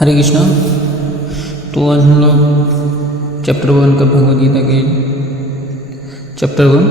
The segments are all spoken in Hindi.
हरे कृष्णा। तो आज हम लोग चैप्टर 1 का भगवद गीता के चैप्टर 1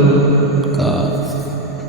का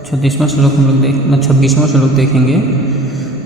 36वां श्लोक हम लोग 26वां श्लोक देखेंगे।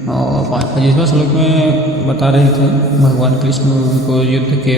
और 25वां श्लोक में बता रहे थे भगवान कृष्ण को युद्ध के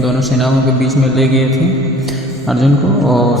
दोनों सेनाओं के बीच में ले गए थे अर्जुन को, और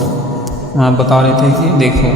वहाँ बता रहे थे कि देखो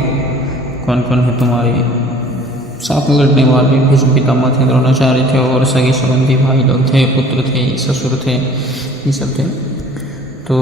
कौन कौन है तुम्हारे साथ लड़ने वाले। भीष्म पितामह थे, द्रोणाचार्य थे और सगे संबंधी भाई लोग थे, पुत्र थे, ससुर थे, ये सब थे। तो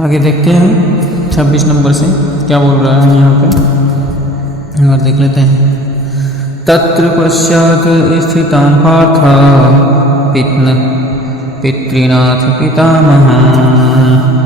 आगे देखते हैं 26 नंबर से क्या बोल रहा है यहाँ पे, और देख लेते हैं। तत्र पश्चात स्थितान् पार्थ पितृनाथ पितामहान्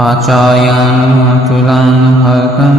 आचार्यान् मातुलान् भरतं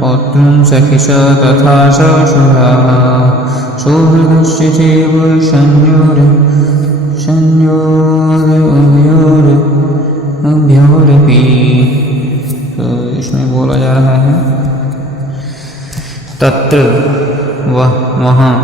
पौत्रं सखिश तथा ससुरा सौहृदस्य चैव संयोरभ्योरपि। तो इसमें बोला जा रहा है तत्र वहाँ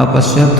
अपश्यत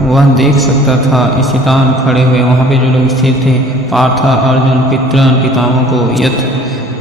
वह देख सकता था स्थितान खड़े हुए वहाँ पे जो लोग स्थित थे पार्थ अर्जुन पितृन पितामह को यथ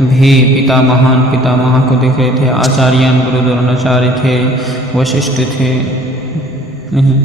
भी पितामह को देख रहे थे। आचार्यन गुरु द्रोणाचार्य थे, वशिष्ठ थे, नहीं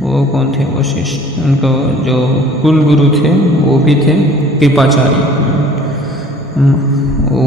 वो कौन थे वशिष्ठ, उनको जो कुल गुरु थे वो भी थे कृपाचार्य,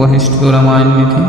वशिष्ठ तो रामायण में थे।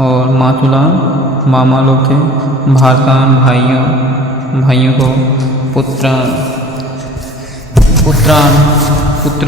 और मातुलान मामा लोग थे, भारतान भाइयों को, पुत्र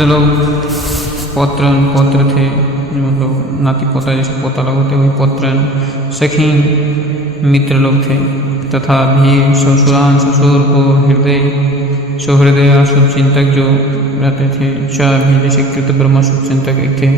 लोग, पौत्र थे मतलब नाती पोता जैसे पोता लोग होते हुए पौत्रन, सखीन मित्र लोग थे, तथा भी ससुरान ससुर को हृदय शुभचिंतक जो रहते थे। च भी जैसे कृत ब्रह्म शुभचिंतक एक थे।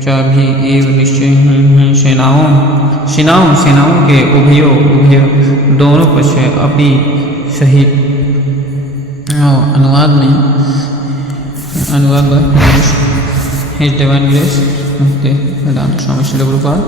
च भी एव निश्चय ही सेनाओं के उभय दोनों पक्ष अपनी सहित। अनुवाद हिज डिवाइन ग्रेस वेदांत स्वामी श्री गुरुपाल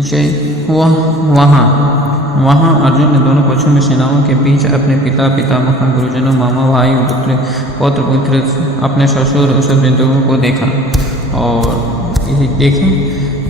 जय। वहाँ अर्जुन ने दोनों पक्षों में सेनाओं के बीच अपने पितामह गुरुजनों मामा भाई पुत्र अपने ससुर सब जंतुओं को देखा और यही देखें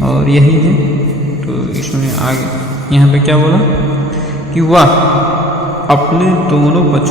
और यही है। तो इसमें आगे यहाँ पे क्या बोला कि वह अपने दोनों पक्ष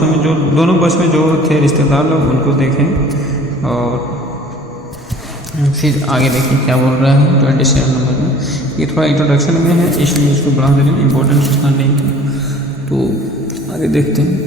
में जो थे रिश्तेदार लोग उनको देखें। और फिर आगे देखिए क्या बोल रहा है 27 नंबर में। ये थोड़ा इंट्रोडक्शन में है इसलिए इसको बढ़ा दे रहे हैं, इम्पोर्टेंस उतना नहीं था। तो आगे देखते हैं।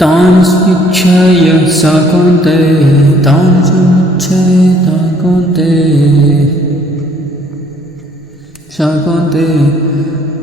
तान स्मिच्छय सा कौन्तेय तान समुच्छय ता कौन्तेय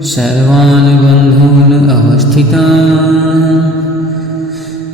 सर्वान् बन्धून् अवस्थितान्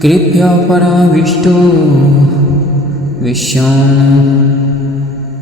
कृपया पराविष्टो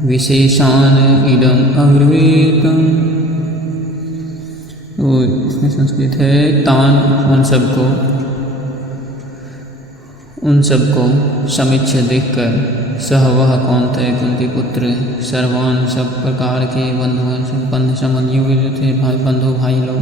विशेषान् इदम् अब्रवीतम्। तो इसमें संस्कृत है तान उन सबको समीक्ष देखकर सह वह कौन्तेय कुंती पुत्र सर्वान सब प्रकार के बंधु संबंधियों के जो थे बंधु भाई लोग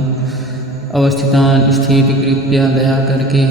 अवस्थितान स्थित कृपया दया करके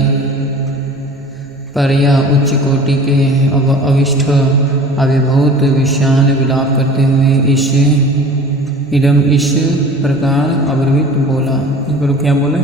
पर यह उच्च कोटि के अविष्ठ अभिभूत विषयान विलाप करते हुए इस प्रकार अब्रवीत बोला। इस पर क्या बोले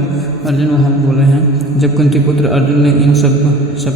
अर्जुन वहाँ बोले हैं। जब कुंती पुत्र अर्जुन ने इन सब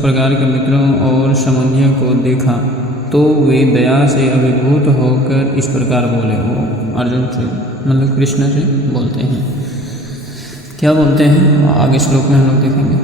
प्रकार के मित्रों और संबंधियों को देखा तो वे दया से अभिभूत होकर इस प्रकार बोले। वो अर्जुन से मतलब कृष्ण से बोलते हैं। क्या बोलते हैं आगे श्लोक में हम लोग देखेंगे।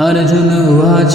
अर्जुन उवाच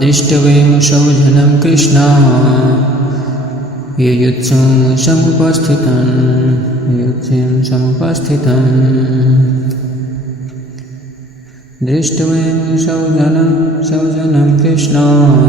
दृष्ट्वेम सौजन्यं कृष्ण युयुत्सुं समुपस्थितं दृष्ट्वेम सौजन्यं कृष्ण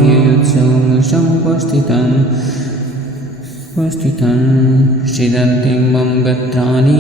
युयुत्सुं समुपस्थितं सीदन्तीं मम गत्राणि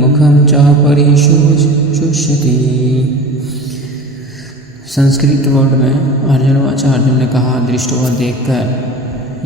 मुखं च परिशुष्यति। संस्कृत वर्ड में अर्जुन ने कहा दृष्टवा देखकर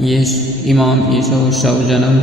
ये इमाम ये सौजनम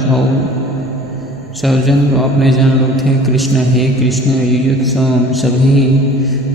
सौजन जो अपने जन लोग थे। कृष्ण हे कृष्ण युक्त सभी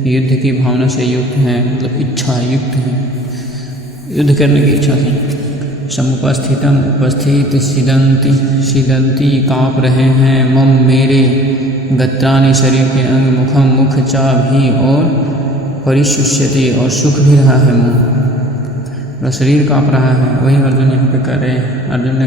युद्ध की भावना से युक्त हैं, मतलब इच्छा युक्त हैं, युद्ध करने की इच्छा से। समुपस्थितम उपस्थित सिदंती काँप रहे हैं। मम मेरे गत्रानि शरीर के अंग मुखम मुख चा भी और परिशुष्यति और सुख भी रहा है मुँह, शरीर काँप रहा है। वही अर्जुन यहाँ पे कर रहे हैं। अर्जुन ने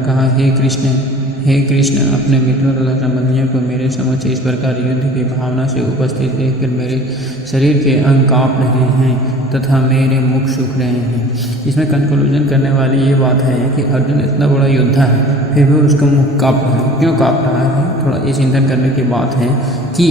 कहा हे कृष्ण अपने मित्रों तथा संबंधियों को मेरे समक्ष इस प्रकार युद्ध की भावना से उपस्थित देखकर मेरे शरीर के अंग काँप रहे हैं तथा मेरे मुख सूख रहे हैं। इसमें कंक्लूजन करने वाली ये बात है कि अर्जुन इतना बड़ा योद्धा है फिर भी उसका मुख काँप रहा है। क्यों काँप रहा है? थोड़ा ये चिंतन करने की बात है कि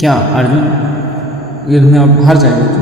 क्या अर्जुन युद्ध में अब हार जाएगा? तो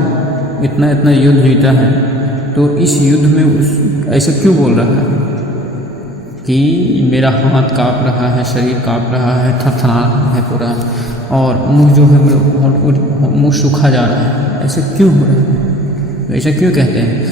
इतना युद्ध जीता है तो इस युद्ध में ऐसा क्यों बोल रहा है कि मेरा हाथ काँप रहा है, शरीर काँप रहा है, थरथरा रहा है पूरा, और मुँह जो है मुँह सूखा जा रहा है? ऐसा क्यों हो रहा है? ऐसा क्यों कहते हैं?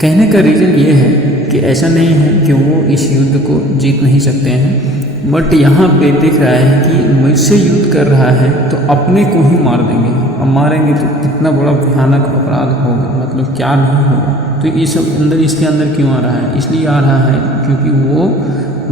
कहने का रीज़न ये है कि ऐसा नहीं है कि वो इस युद्ध को जीत नहीं सकते हैं, बट यहाँ पे दिख रहा है कि मुझसे युद्ध कर रहा है तो अपने को ही मार देंगे, और मारेंगे तो कितना बड़ा भयानक अपराध होगा, मतलब क्या नहीं होगा। तो ये सब इसके अंदर क्यों आ रहा है? इसलिए आ रहा है क्योंकि वो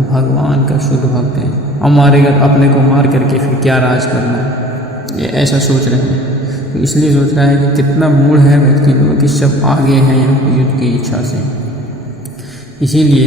भगवान का शुद्ध भक्त है, और मारेगा अपने को मार करके फिर क्या राज करना है, ये ऐसा सोच रहे हैं। तो इसलिए सोच रहा है कि कितना मूढ़ है व्यक्ति लोग कि सब आगे हैं यहाँ पे युद्ध की इच्छा से। इसीलिए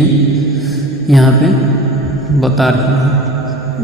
यहाँ पे बता रहे हैं।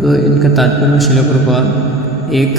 तो इनका तात्पर्य श्रील प्रभुपाद एक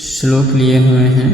श्लोक लिए हुए हैं,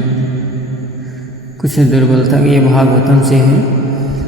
कुछ दुर्बलता ये भागवतम से है,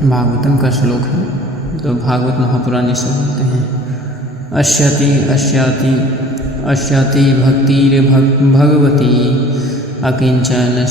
भागवतम का श्लोक है। तो भागवत महापुराण से बोलते हैं अश्याति भक्तिर भगवती अकिंचन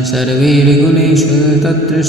सर्वैर्गुणेषु तत्र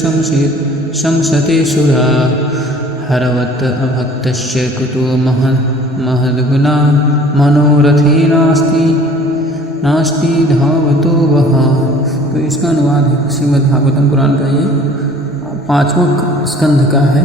संसते सुरा हरवत अभक्तस्य कुतो महद्गुणा मनोरथे नास्ति धावतो वह। तो इसका अनुवाद है श्रीमद् भागवतम पुराण का, ये 5वां स्कंध का है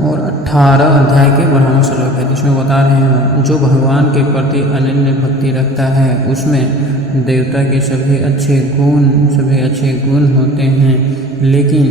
और 18 अध्याय के 12वां श्लोक है। जिसमें बता रहे हैं जो भगवान के प्रति अनन्य भक्ति रखता है उसमें देवता के सभी अच्छे गुण होते हैं, लेकिन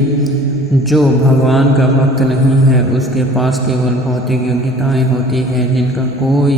जो भगवान का भक्त नहीं है उसके पास केवल भौतिक योग्यताएँ होती हैं जिनका कोई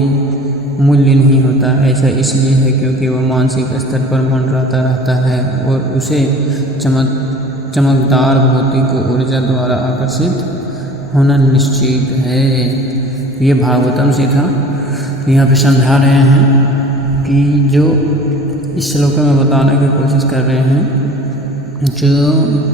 मूल्य नहीं होता। ऐसा इसलिए है क्योंकि वह मानसिक स्तर पर मंडराता रहता है और उसे चमकदार भौतिक ऊर्जा द्वारा आकर्षित होना निश्चित है। ये भागवतम से था। यहाँ पे समझा रहे हैं कि जो इस श्लोक में बताने की कोशिश कर रहे हैं, जो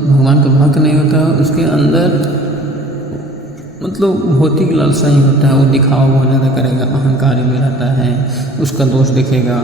भगवान का भक्त नहीं होता उसके अंदर मतलब भौतिक लालसा ही होता है, वो दिखावा बहुत ज़्यादा करेगा, अहंकारी में रहता है, उसका दोष दिखेगा।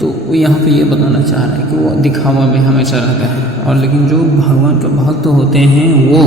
तो वो यहाँ पे ये बताना चाह रहा है कि वो दिखावा में हमेशा रहता है, और लेकिन जो भगवान का भक्त होते हैं वो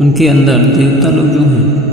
उनके अंदर देवता लोग जो हैं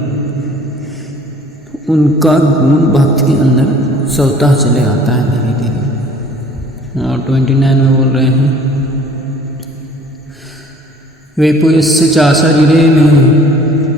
उनका गुण भक्त के अंदर स्वतः चले आता है धीरे धीरे। और 29 में बोल रहे हैं वेपुयस्य च शरीरे में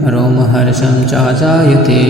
रोमहर्षं च जायते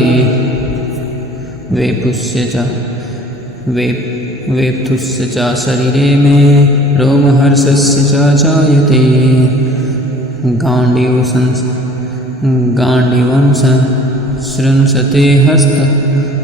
वेप्थुस्य च शरीरे में रोमहर्षस्य च जायते गांडीवं सृंसते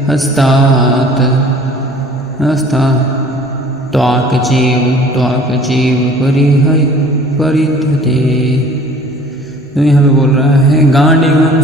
हस्तात् त्वाकजीव परिध्यते। तो यहाँ पे बोल रहा है गांडीवं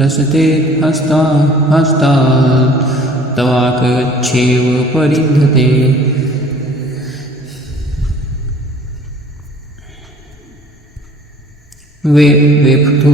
रसते हस्तात् त्वाकजीव परिध्यते। वेप्थु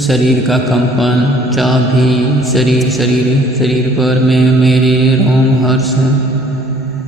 शरीर का कंपन, चा भी शरीर पर में मेरे रोमहर्ष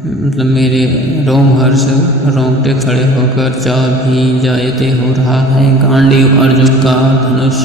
मतलब मेरे रोमहर्ष रोंगटे खड़े होकर चा भी जायते हो रहा है। गांडीव अर्जुन का धनुष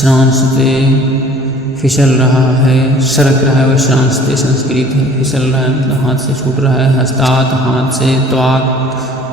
श्रांसते फिसल रहा है, सरक रहा है, वह श्रांत से संस्कृत है। फिसल रहा है मतलब हाथ से छूट रहा है। हस्तात हाथ से, त्वाक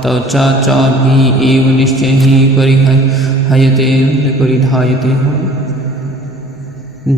त्वचा च भी एव निश्चय ही परिहयते परिधायते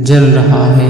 जल रहा है।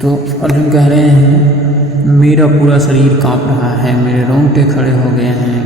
तो अर्जुन कह रहे हैं मेरा पूरा शरीर कांप रहा है, मेरे रोंगटे खड़े हो गए हैं।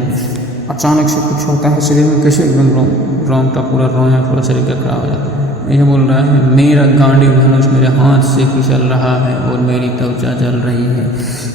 अचानक से कुछ होता है शरीर में, कैसे एकदम रोंगटा पूरा रोया पूरा शरीर का खड़ा हो जाता है। यह बोल रहा है मेरा गांडीव धनुष मेरे हाथ से फिसल रहा है और मेरी त्वचा जल रही है।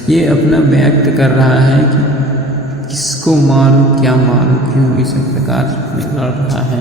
ये अपना व्यक्त कर रहा है कि किसको मारूं, क्या मारूं, क्यों इस प्रकार लड़ रहा है।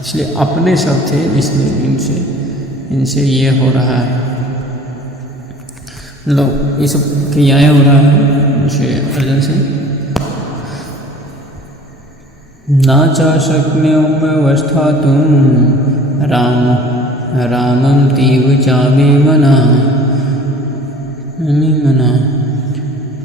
इसलिए अपने सब थे, इसलिए इनसे ये हो रहा है, मतलब ये सब क्रियाएं हो रहा है इनसे अर्जुन से। ना चा शक्नोम्यवस्थातुं रामं तीव चामे मना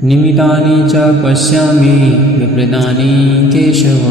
निमितानि च पश्यामि विपरीतानि केशव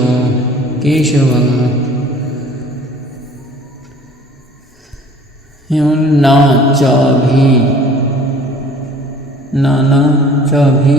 ना च भी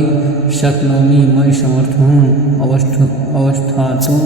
शक्नोमी मैं समर्थ हूँ अवस्थातुं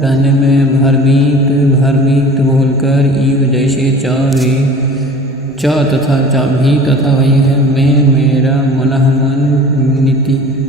रहने में भरमीत बोलकर ईव जैसे च तथा चाभी तथा वही है मैं मेरा मन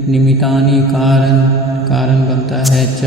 निमितानि कारण बनता है। च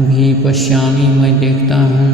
भी पश्यामी मैं देखता हूँ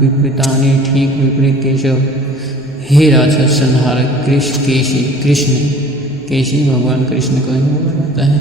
विपरीतानि ठीक विपरीत केशव हे राक्षस संहारक केशी भगवान कृष्ण को ही बोला जाता है।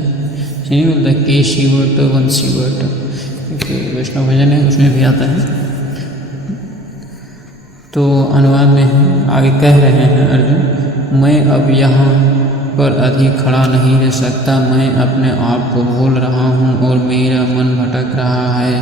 नहीं बोलता केशी वट वंशी वट, वैष्णव भजन है उसमें भी आता है। तो अनुवाद में आगे कह रहे हैं अर्जुन मैं अब यहाँ पर अधिक खड़ा नहीं रह सकता, मैं अपने आप को भूल रहा हूँ और मेरा मन भटक रहा है।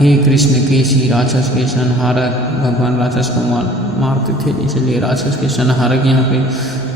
हे कृष्ण केशी राक्षस के संहारक, भगवान राक्षस को मारते थे इसलिए राक्षस के संहारक यहाँ पे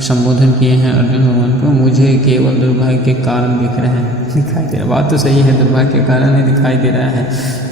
संबोधन किए हैं अर्जुन भगवान को। मुझे केवल दुर्भाग्य के कारण दिखाई दे रहा, बात तो सही है, दुर्भाग्य के कारण ही दिखाई दे रहा है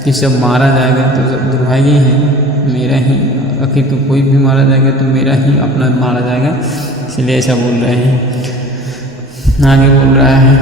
कि सब मारा जाएगा तो सब दुर्भाग्य ही है, मेरा ही आखिर तो कोई भी मारा जाएगा तो मेरा ही अपना मारा जाएगा, इसलिए ऐसा बोल रहे हैं। आगे बोल रहा है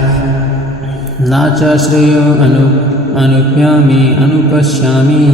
ना च श्रेय अनुप्यामी अनुपश्यामी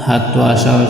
हत्वा शव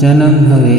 जन्म भवे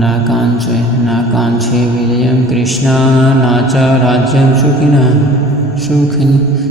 नाकांक्षे विजयं कृष्णा ना च राज्यं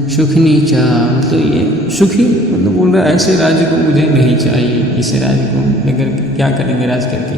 सुखनी चा। तो ये सुखी मतलब बोल रहा है ऐसे राज्य को मुझे नहीं चाहिए, इस राज्य को लेकर क्या करेंगे राज करके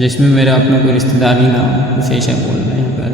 जिसमें मेरा अपना कोई रिश्तेदार ही ना हो, कुछ ऐसा बोल रहे हैं। पर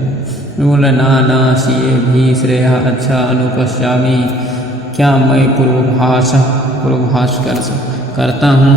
बोल रहे ना सीए भी श्रेय अच्छा अनुपश्यामी, क्या मैं पूर्वभाष करता हूँ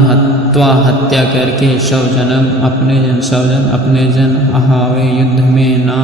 हत्या करके शव जन अपने जन अहावे युद्ध में ना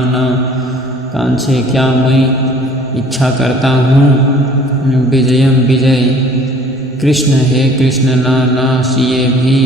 कांक्षे, क्या मैं इच्छा करता हूँ विजय कृष्ण हे कृष्ण ना सीए भी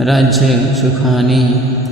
राज्य सुखानी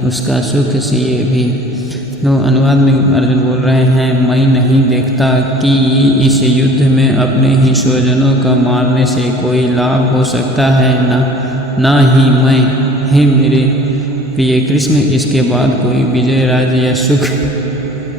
उसका सुख सीए भी। तो अनुवाद में अर्जुन बोल रहे हैं मैं नहीं देखता कि इस युद्ध में अपने ही स्वजनों का मारने से कोई लाभ हो सकता है, ना ही मैं हे मेरे प्रिय कृष्ण इसके बाद कोई विजय राज्य या सुख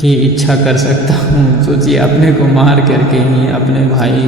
की इच्छा कर सकता हूँ। सोचिए अपने को मार करके ही अपने भाई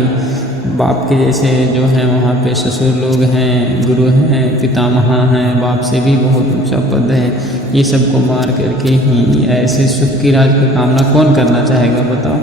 बाप के जैसे जो हैं वहाँ पे ससुर लोग हैं, गुरु हैं, पितामह हैं, बाप से भी बहुत ऊंचा पद है, ये सबको मार करके ही ऐसे सुख की राज की कामना कौन करना चाहेगा बताओ।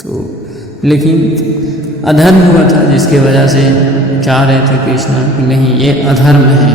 तो लेकिन अधर्म हुआ था जिसकी वजह से चाह रहे थे कृष्ण कि नहीं ये अधर्म है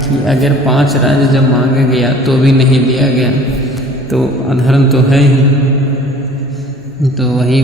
कि अगर 5 राज्य जब मांगा गया तो भी नहीं दिया गया तो अधर्म तो है ही। तो वही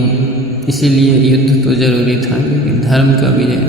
इसीलिए युद्ध तो ज़रूरी था, लेकिन धर्म का विजय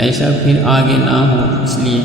ऐसा फिर आगे ना हो, इसलिए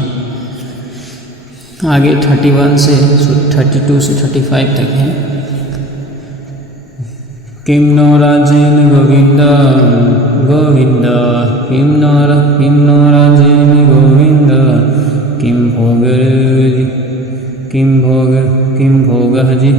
आगे 31 से 32 से 35 तक है। किम नो राजेन गोविंद किम नो राजेन गोविंद किम भोग किम भोगः जी,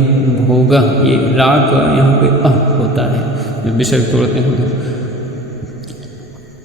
भोग ये राग का यहाँ पे होता है, जो विसर्ग तोड़ते हैं तो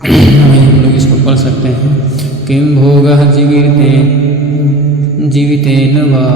हम लोग इसको पढ़ सकते हैं। किम भोगः जीवितेन वा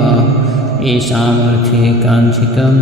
येषामर्थे कांक्षितं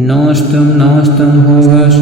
नोऽस्तं भोगः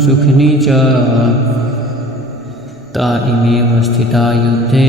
सुखिनी च ता इमेव स्थिता युद्धे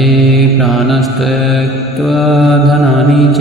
प्राणस्त्यक्त्वा धनानि च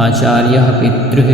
आचार्यः पितृः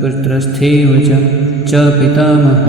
पुत्रस्थैव च पितामहः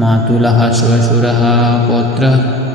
मातुलः श्वशुरः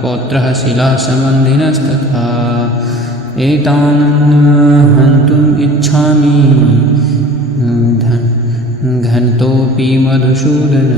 पौत्रः शिलासम्बन्धिनस्तथा एतान् हन्तुम् इच्छामि घन्तोऽपि मधुसूदन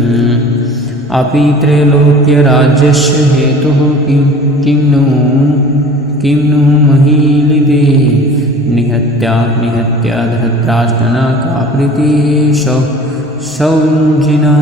अपि त्रैलोक्यराज्यस्य हेतुः किं नु महीलिदे निहत्या धृतराष्ट्रना का प्रीति सौजिना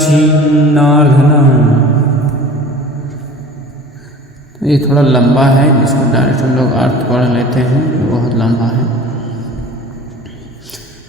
स्याज्जिनार्धना। ये थोड़ा लंबा है, जिसको डायरेक्ट हम लोग अर्थ पढ़ लेते हैं, बहुत लंबा है।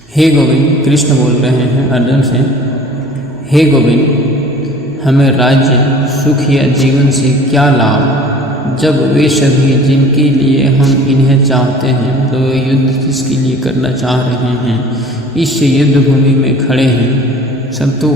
हे गोविंद, कृष्ण बोल रहे हैं अर्जुन से, हे गोविंद, हमें राज्य सुख या जीवन से क्या लाभ, जब वे सभी जिनके लिए हम इन्हें चाहते हैं तो वे युद्ध जिसके लिए करना चाह रहे हैं इस युद्ध भूमि में खड़े हैं। सब तो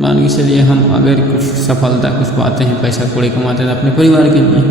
मान के चलिए हम अगर कुछ सफलता कुछ पाते हैं, पैसा कौड़ी कमाते हैं तो अपने परिवार के लिए,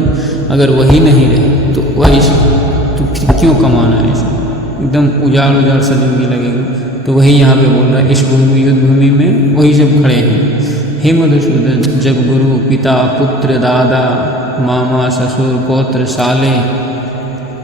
अगर वही नहीं रहे तो वही तो क्यों कमाना है, एकदम उजाड़ सा जिंदगी लगेगी। तो वही यहाँ पे बोल रहा है, इस युद्ध भूमि में वही सब खड़े हैं। हे मधुसूदन, जब गुरु पिता पुत्र दादा मामा ससुर पौत्र साले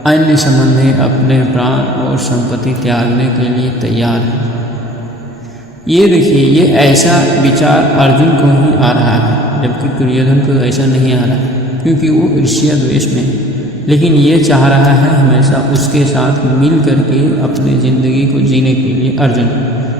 अन्य संबंधी अपने प्राण और संपत्ति त्यागने के लिए तैयार हैं। ये देखिए, ये ऐसा विचार अर्जुन को ही आ रहा है, जबकि दुर्योधन को ऐसा नहीं आ रहा है, क्योंकि वो ईर्ष्या द्वेष में है। लेकिन ये चाह रहा है हमेशा उसके साथ मिल करके अपनी ज़िंदगी को जीने के लिए अर्जुन,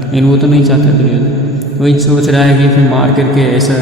लेकिन वो तो नहीं चाहता दुर्योधन। वही सोच रहा है कि फिर मार करके ऐसा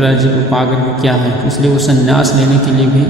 राज्य को पा करके क्या है, इसलिए वो संन्यास लेने के लिए भी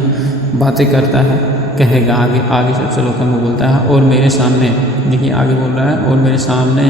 बातें करता है, कहेगा आगे सब श्लोकों में बोलता है। और मेरे सामने देखिए आगे बोल रहा है, और मेरे सामने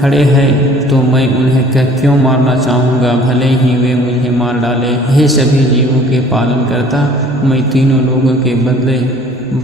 खड़े हैं तो मैं उन्हें क्यों मारना चाहूँगा, भले ही वे मुझे मार डाले। हे सभी जीवों के पालन करता, मैं तीनों लोगों के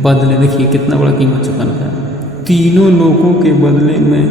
बदले देखिए कितना बड़ा कीमत चुकाना था, तीनों लोगों के बदले में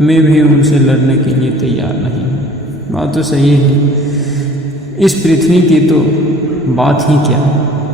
मैं भी उनसे लड़ने के लिए तैयार नहीं। बात तो सही है, इस पृथ्वी की तो बात ही क्या,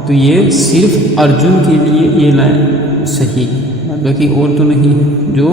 तो ये सिर्फ अर्जुन के लिए ये लाइन सही है, बाकी और तो नहीं है। जो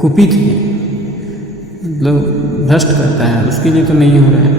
कुपित है मतलब भ्रष्ट करता है उसके लिए तो नहीं हो रहा है।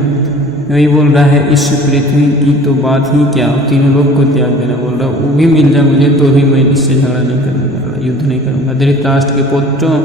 वही बोल रहा है, इस पृथ्वी की तो बात ही क्या, तीनों लोग को त्याग देना बोल रहा है। वो भी मिल जाए मुझे तो भी मैं इससे झगड़ा नहीं करूँगा, युद्ध नहीं करूँगा। धृतराष्ट्र के पुत्रों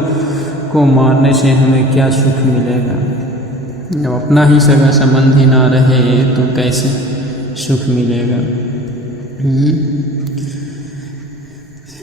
को मारने से हमें क्या सुख मिलेगा, जब अपना ही सगा संबंधी ना रहे तो कैसे सुख मिलेगा।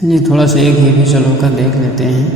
ये थोड़ा सा एक ही श्लोक का देख लेते हैं।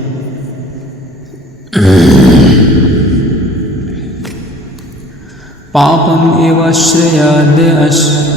पापम एव श्रेयाद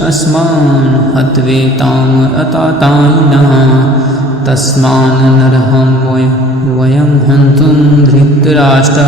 अस्मान् हत्वेताम अतातायिनः तस्मान् नरहं वयं हन्तुं धृतराष्ट्र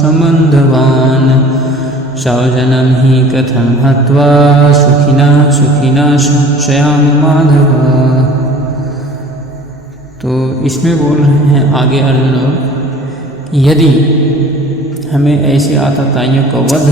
सम्बन्धवान् स्वजनं हि कथं हत्वा सुखिना शयाम माधव। तो इसमें बोल रहे हैं आगे अर्जुन, और यदि हमें ऐसे आतताइयों को वध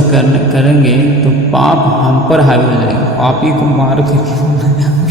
करेंगे तो पाप हम पर हावी हो जाएगा। पापी को मार करके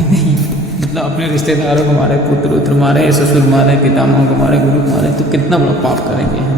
नहीं, मतलब अपने रिश्तेदारों को मारे, पुत्र उत्र मारे, ससुर मारे, पितामह को मारे, गुरु को मारे, तो कितना बड़ा पाप करेंगे हम।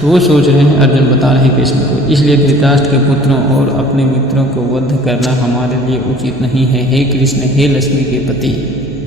तो वो सोच रहे हैं, अर्जुन बता रहे हैं कृष्ण को, इसलिए धृतराष्ट्र के पुत्रों और अपने मित्रों को वध करना हमारे लिए उचित नहीं है। हे कृष्ण, हे लक्ष्मी के पति।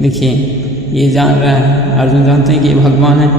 देखिए ये जान रहा है, अर्जुन जानते हैं कि ये भगवान है,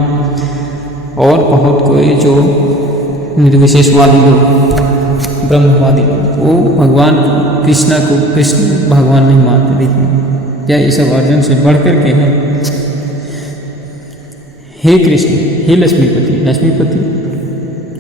और बहुत कोई जो निर्विशेषवादी लोग, ब्रह्मवादी लोग, वो भगवान कृष्ण को कृष्ण भगवान नहीं मानते। देखिए क्या ये सब अर्जुन से बढ़ कर के हैं। हे कृष्ण, हे लक्ष्मीपति,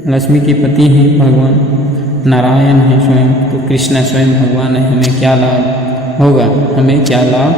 लक्ष्मी के पति हैं भगवान नारायण हैं स्वयं, तो कृष्ण स्वयं भगवान है, हमें क्या लाभ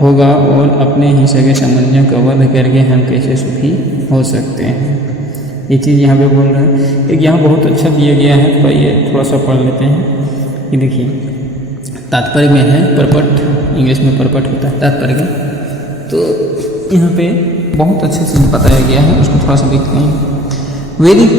होगा और अपने ही सगे संबंधियों का वध करके हम कैसे सुखी हो सकते हैं। ये चीज़ यहाँ पे बोल रहा है। एक यहाँ बहुत अच्छा दिया गया है, तो ये थोड़ा सा पढ़ लेते हैं। ये देखिए तात्पर्य में है, परपट, इंग्लिश में परपट होता है तात्पर्य का। तो यहाँ पे बहुत अच्छे से बताया गया है, उसको थोड़ा सा देखते हैं। वैदिक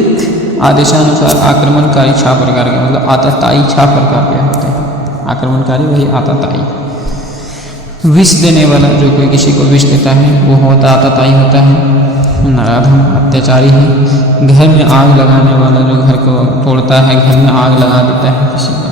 आदेशानुसार आक्रमणकारी 6 प्रकार के, मतलब आतताई 6 प्रकार के होते हैं। आक्रमणकारी वही आतताई। विष देने वाला, जो कोई किसी को विष देता है वो होता आतताई होता है, नराधम अत्याचारी है। घर में आग लगाने वाला, जो घर को तोड़ता है, घर में आग लगा देता है किसी का।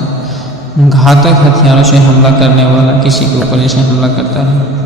घातक हथियारों से हमला करने वाला, किसी के ऊपर जैसे हमला करता है।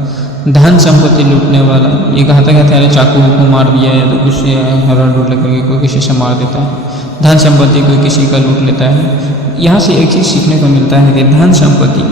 धन संपत्ति लूटने वाला, ये घातक हथियार चाकू को मार दिया या तो कुछ हरण लूट लेकर कोई किसी से मार देता है। धन संपत्ति कोई किसी का लूट लेता है। यहाँ से एक चीज़ सीखने को मिलता है कि धन संपत्ति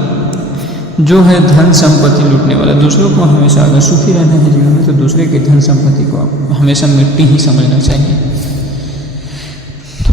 जो है, धन संपत्ति लूटने वाला, दूसरों को हमेशा अगर सुखी रहना है जीवन में तो दूसरे के धन संपत्ति को हमेशा मिट्टी ही समझना चाहिए।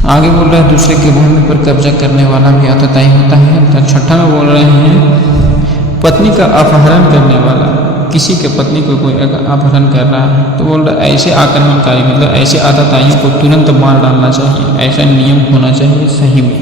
आगे बोल रहा है दूसरे के भूमि पर कब्जा करने वाला भी आतताई होता है। तो 6 में बोल रहे हैं पत्नी का अपहरण करने वाला, किसी के पत्नी को कोई अपहरण कर रहा है तो बोल रहा है ऐसे आक्रमणकारी, मतलब ऐसे आतताइयों को तुरंत मार डालना चाहिए, ऐसा नियम होना चाहिए सही में।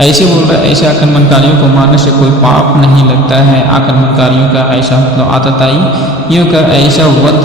ऐसे बोल रहा है ऐसे आक्रमणकारियों को मारने से कोई पाप नहीं लगता है। आक्रमणकारियों का ऐसा, मतलब आतताइयों का ऐसा वध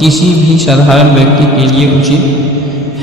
किसी भी साधारण व्यक्ति के लिए उचित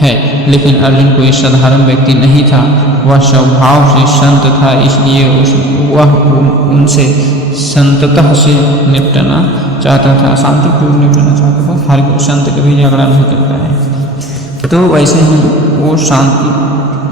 है। लेकिन अर्जुन कोई साधारण व्यक्ति नहीं था, वह स्वभाव से संत था, इसलिए वह उनसे संततः से निपटना चाहता था, शांतिपूर्वक निपटना चाहता था। हर कोई संत कभी झगड़ा नहीं करता है। तो वैसे ही वो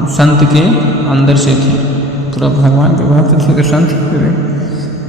संत के अंदर से थे, पूरा भगवान के भक्त थे तो संत थे।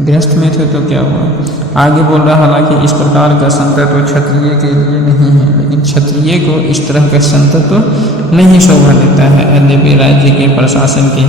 गृहस्थ में थे तो क्या हुआ। आगे बोल रहा हालांकि इस प्रकार का संतत्व क्षत्रिय के लिए नहीं है, लेकिन क्षत्रिय को इस तरह का संतत्व नहीं शोभा देता है। यद्यपि राज्य के प्रशासन के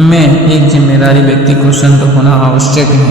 में एक जिम्मेदारी व्यक्ति को संत होना आवश्यक है।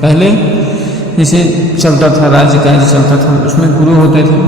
पहले जैसे चलता था, राज्य कार्य चलता था, उसमें गुरु होते थे,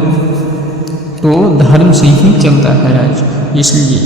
तो धर्म से ही चलता है राज्य। इसलिए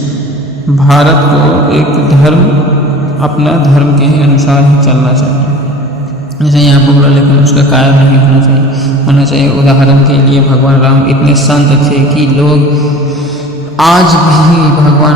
भारत को एक धर्म, अपना धर्म के अनुसार ही चलना चाहिए। जैसे यहाँ बोल रहा, लेकिन उसका कायम नहीं होना चाहिए। उदाहरण के लिए भगवान राम इतने संत थे कि लोग आज भी भगवान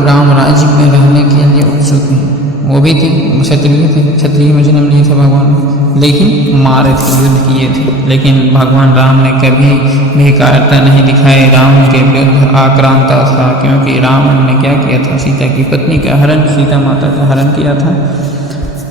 राम राज्य में रहने के लिए उत्सुक हैं। वो भी थे, क्षत्रिय में जन्म लिए थे भगवान, लेकिन मारे थे, युद्ध किए थे। लेकिन भगवान राम ने कभी भी कायरता नहीं दिखाई, राम के विरुद्ध आक्रांता था, क्योंकि रावण ने क्या किया था, सीता की पत्नी का हरण, सीता माता का हरण किया था।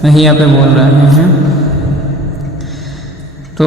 नहीं यहाँ पे बोल रहे हैं, तो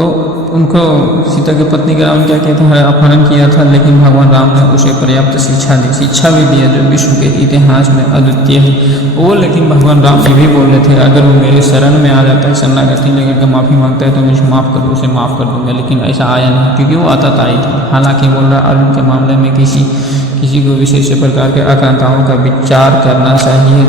उनको सीता की पत्नी का रावण क्या किया था, अपहरण किया था। लेकिन भगवान राम ने उसे पर्याप्त शिक्षा भी दिया, जो विश्व के इतिहास में अद्वितीय है वो। लेकिन भगवान राम ये भी बोल रहे थे, अगर वो मेरे शरण में आ जाता है, शरणागति लेकर के माफ़ी मांगता है तो मुझे माफ़ कर दो, उसे माफ़ कर दूंगा। लेकिन ऐसा आया नहीं, क्योंकि वो आतताई था। हालांकि बोल रहा अर्जुन के मामले में किसी को विशेष प्रकार के आकांक्षाओं का विचार करना चाहिए,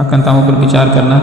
आकांक्षाओं पर विचार करना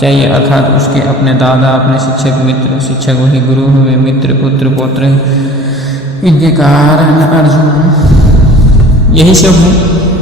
चाहिए, अर्थात उसके अपने दादा, अपने शिक्षक, मित्र, शिक्षक वही गुरु हुए, मित्र, पुत्र, पौत्र, इनके कारण अर्जुन यही सब है।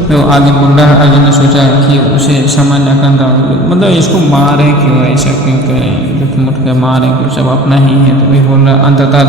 तो आगे बोल रहा है, अर्जुन ने सोचा कि उसे सामान्य आकांक्षा, मतलब इसको मारे क्यों, ऐसा क्यों करें, जुट मुठ के मारे क्यों, सब अपना ही है। तो वही बोल रहा अंततः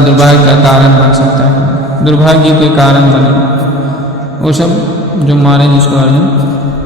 दुर्भाग्य का कारण बन सकता है, दुर्भाग्य के कारण बने वो सब जो मारे जिसको अर्जुन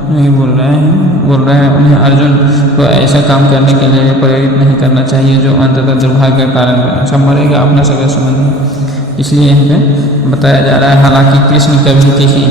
नहीं बोल रहे हैं उन्हें अर्जुन को ऐसा काम करने के लिए प्रेरित नहीं करना चाहिए जो अंततः दुर्भाग्य का कारण बने। सब मरेगा अपना सगा संबंधी, इसलिए हमें बताया जा रहा है। हालांकि कृष्ण कभी किसी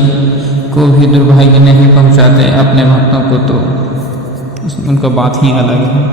को भी दुर्भाग्य नहीं पहुंचाते अपने भक्तों को, तो उनका बात ही अलग है।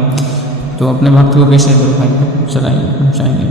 तो अपने भक्त को कैसे दुर्भाग्य पहुंचाएंगे।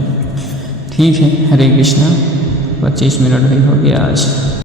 ठीक है, हरे कृष्णा। 25 मिनट भी हो गया आज।